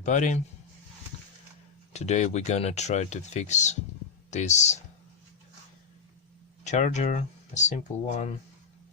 everybody. Today we're gonna try to fix this charger, a simple one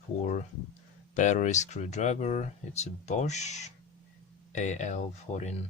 for battery screwdriver. It's a BOSCH AL1814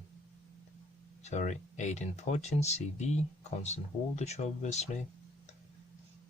CV, constant voltage obviously,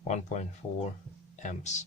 1.4 amps.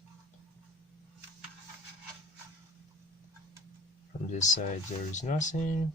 From this side there is nothing.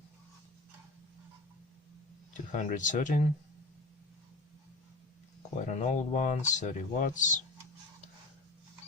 213, quite an old one, 30 watts,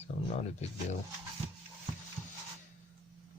so not a big deal.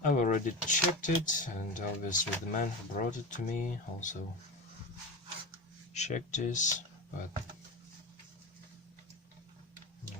I've already checked it, and obviously the man who brought it to me also checked this, but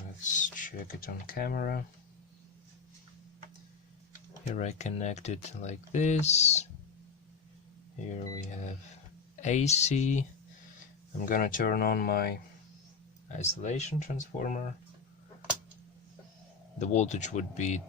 let's check it on camera. Here I connect it like this. Here we have AC. I'm gonna turn on my isolation transformer. The voltage would be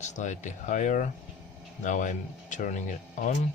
slightly higher. Now I'm turning it on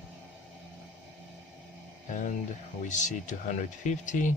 and we see 250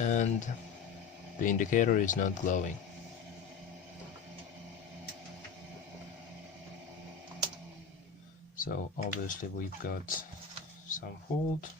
and the indicator is not glowing. So obviously we've got some fault.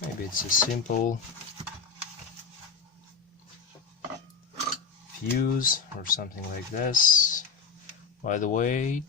Maybe it's a simple fuse or something like this. By the way,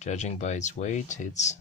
judging by its weight, it's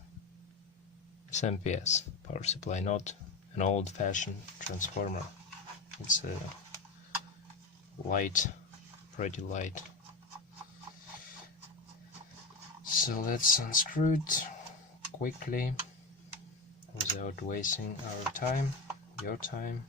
10 PS power supply, not an old-fashioned transformer. It's a light, pretty light. So let's unscrew it quickly without wasting our time, your time.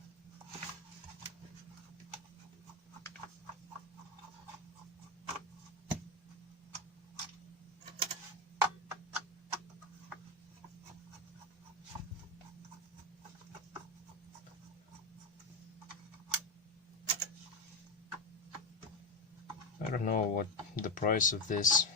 I don't know what the price of this.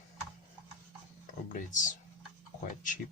Probably it's quite cheap.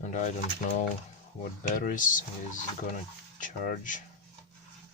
And I don't know what batteries is gonna charge.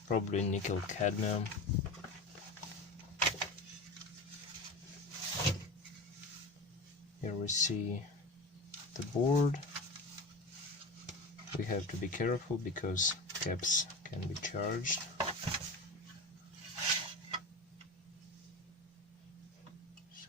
Probably nickel cadmium. Here we see the board. We have to be careful because caps can be charged.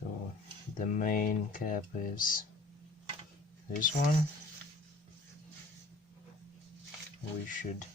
So the main cap is this one. We should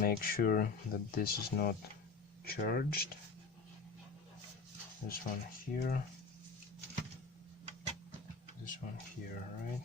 make sure that this is not charged. This one here. This one here, right?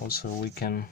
Also we can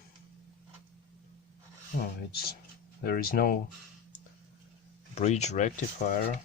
there is no bridge rectifier,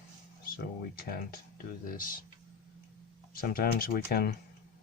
so we can't do this. Sometimes we can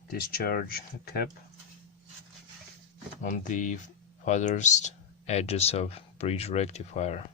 discharge a cap on the farthest edges of bridge rectifier.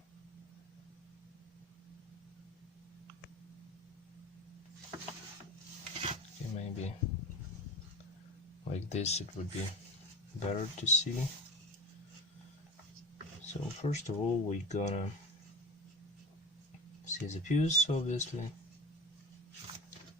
Okay, maybe like this it would be better to see. So first of all we're gonna see the fuse, obviously.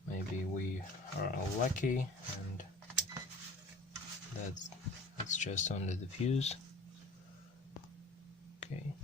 Maybe we are unlucky and that's just only the fuse. Okay,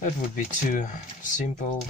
that would be too simple,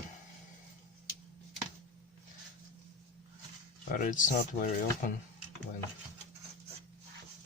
but it's not very often when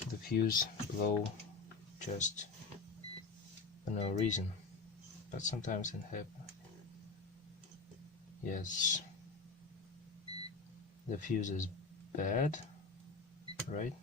the fuse blow just for no reason, but sometimes it happens. Yes, the fuse is bad, right?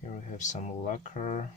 Here we have some lacquer.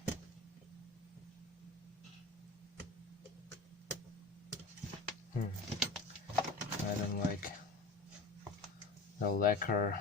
I don't like the lacquer.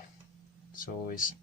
It's always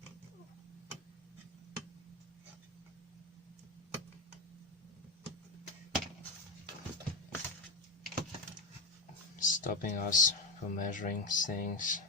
stopping us from measuring things.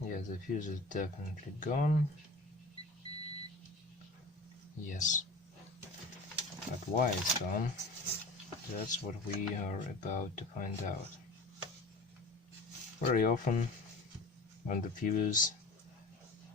Yeah, the fuse is definitely gone. Yes. But why it's gone, that's what we are about to find out. Very often when the fuse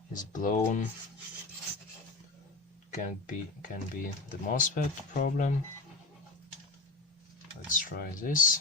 is blown, can be the MOSFET problem. Let's try this.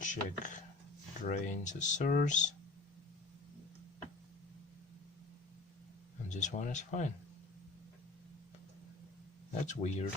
Check drain to source, and this one is fine. That's weird.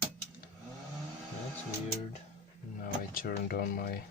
That's weird. Now I turned on my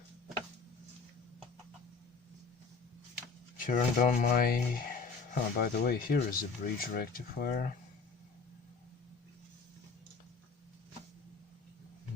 oh, by the way, here is a bridge rectifier.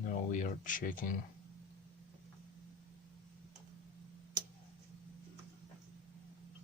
Now we are checking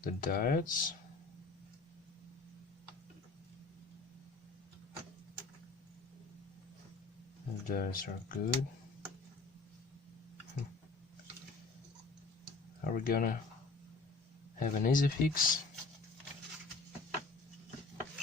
the diodes. The diodes are good. Are we gonna have an easy fix?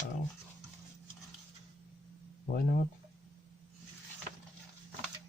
Oh, why not?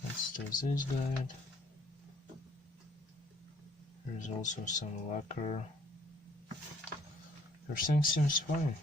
Let's test this diode. There's also some lacquer. Everything seems fine.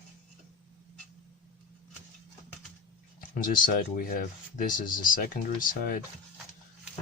On this side we have, this is the secondary side.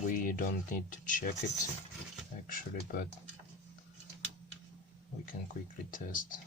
We don't need to check it actually, but we can quickly test.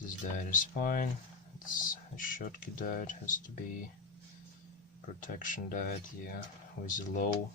This diode is fine. It's a Schottky diode, has to be protection diode, yeah, with a low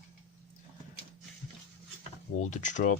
voltage drop.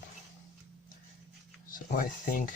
So I think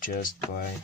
just by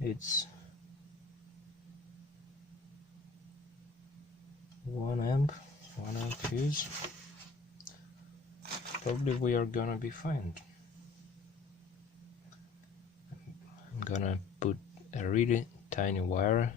its 1 amp fuse, probably we are gonna be fine. I'm gonna put a really tiny wire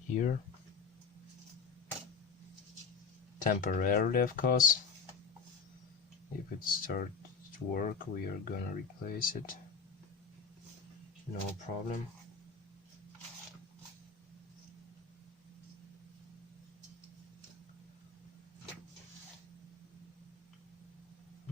here, temporarily of course. If it starts to work, we are gonna replace it, no problem.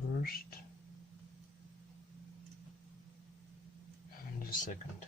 First and the second.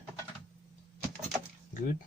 Good.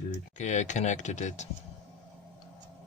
Good. Okay, I connected it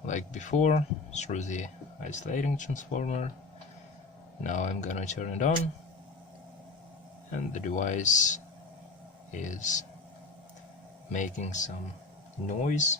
like before through the isolating transformer. Now I'm gonna turn it on, and the device is making some noise,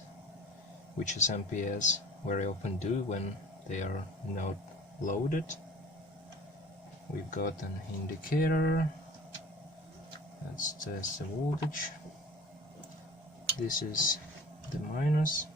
which is MPS very often do when they are not loaded. We've got an indicator. Let's test the voltage. This is the minus.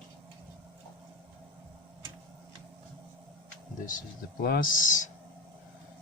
This is the plus.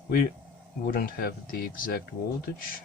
We wouldn't have the exact voltage.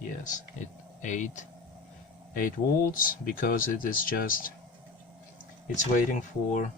Yes, it 8 volts, because it is just, it's waiting for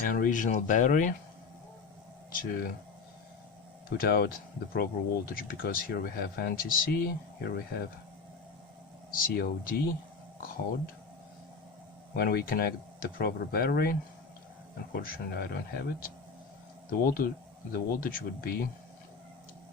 an original battery to put out the proper voltage, because here we have NTC, here we have COD. When we connect the proper battery, unfortunately I don't have it, the voltage would be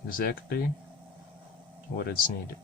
exactly what it's needed.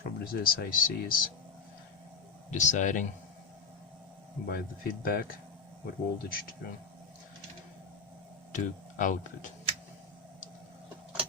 Probably this IC is deciding by the feedback what voltage to output.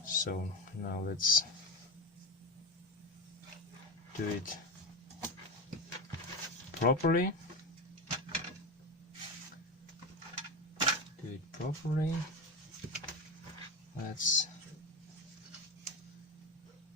So now let's do it properly. Let's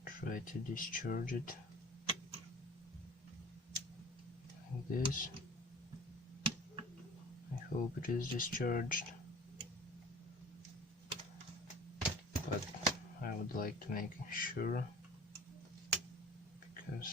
try to discharge it like this. I hope it is discharged, but I would like to make sure, because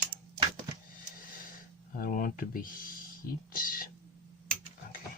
I want to be heat. Okay.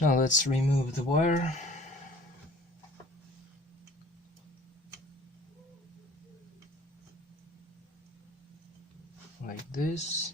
Now let's remove the wire. Like this.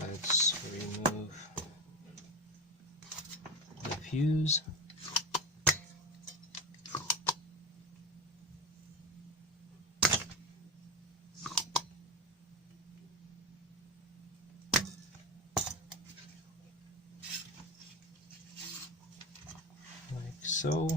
Let's remove the fuse. Like so.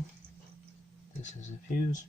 This is a fuse.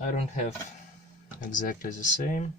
I don't have exactly the same.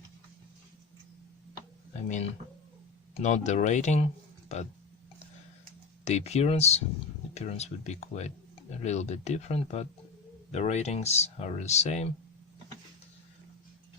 I mean, not the rating, but the appearance. The appearance would be quite a little bit different, but the ratings are the same.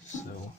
So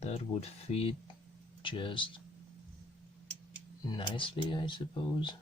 that would fit just nicely, I suppose.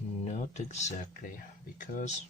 Not exactly, because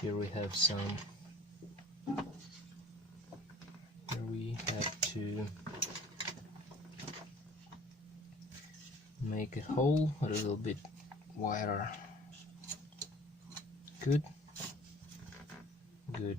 here we have some. Here we have to make a hole a little bit wider. Good. Good.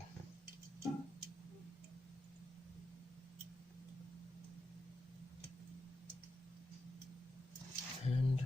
And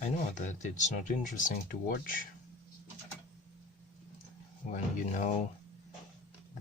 I know that it's not interesting to watch when you know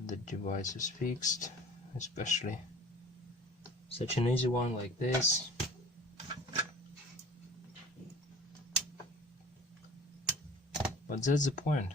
the device is fixed, especially such an easy one like this. But that's the point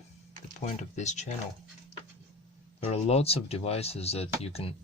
of this channel. There are lots of devices that you can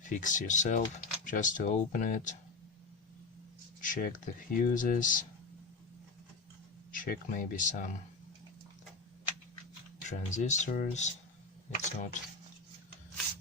fix yourself, just to open it, check the fuses, check maybe some transistors. It's not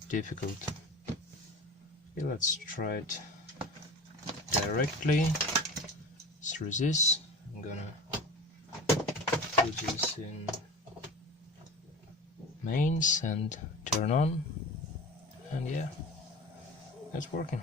difficult. Okay, let's try it directly through this. I'm gonna put this in mains and turn on, and yeah, that's working.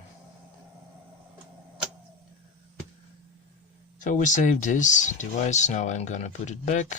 So we saved this device. Now I'm gonna put it back.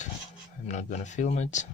I'm not gonna film it.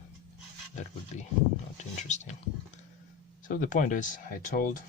That would be not interesting. So the point is, I told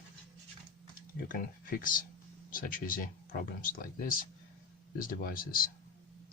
you can fix such easy problems like this. This device is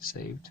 saved.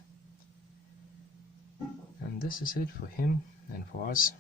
And this is it for him and for us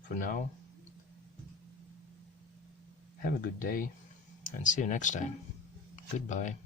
for now. Have a good day and see you next time. Goodbye.